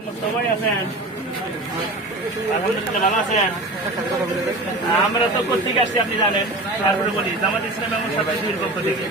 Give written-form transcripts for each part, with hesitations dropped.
সবাই আছেন? আলহামদুলিল্লাহ ভালো আছেন? আমরা তো কোথেকে আসছি আপনি জানেন। তারপরে বলি জামাত ইসলাম এবং ছাত্রশিবির পক্ষ থেকে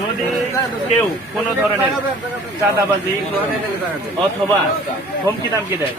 যদি কেউ কোন ধরনের চাঁদাবাজি অথবা হুমকি দামকি দেয়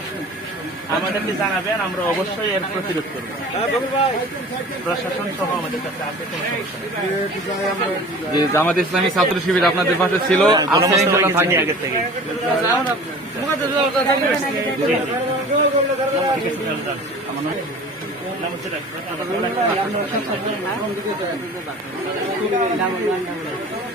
আমাদেরকে জানাবেন, আমরা অবশ্যই এর প্রতিরোধ করব। প্রশাসন সহ আমাদের কাছে আছে। জামাত ইসলামী ছাত্র শিবির আপনাদের পাশে ছিল, আগের থেকে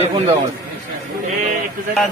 দেখুন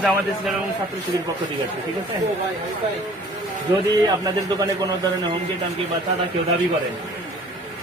জামাত ইসলাম এবং ছাত্র শিবির পক্ষ থেকে আছে, ঠিক আছে? যদি আপনাদের দোকানে কোনো ধরনের হুমকি টামকি বা চাঁদা কেউ দাবি করেন,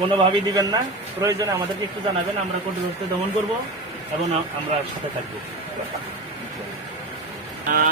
কোনোভাবেই দিবেন না। প্রয়োজনে আমাদেরকে একটু জানাবেন, আমরা কঠোর হস্তে দমন করব এবং আমরা সাথে থাকবো।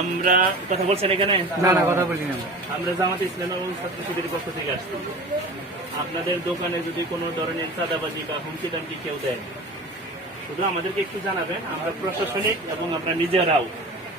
আমরা কথা বলছেন এখানে? না কথা বলি না। আমরা জামাত ইসলাম এবং ছাত্র শিবিরের পক্ষ থেকে আসছি। আপনাদের দোকানে যদি কোনো ধরনের চাঁদাবাজি বা হুমকি টামকি কেউ দেয়, শুধু আমাদেরকে একটু জানাবেন, আমরা প্রশাসনিক এবং আমরা নিজেরাও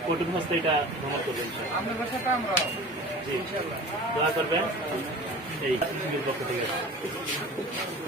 কঠোর হস্তে এটা দমন করবেন। দোয়া করবেন। এই শিবিরের পক্ষ থেকে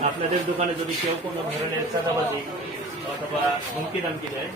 আপনাদের দোকানে যদি কেউ কোনো ধরনের চাঁদাবাজি অথবা হুমকি দামকি দেয়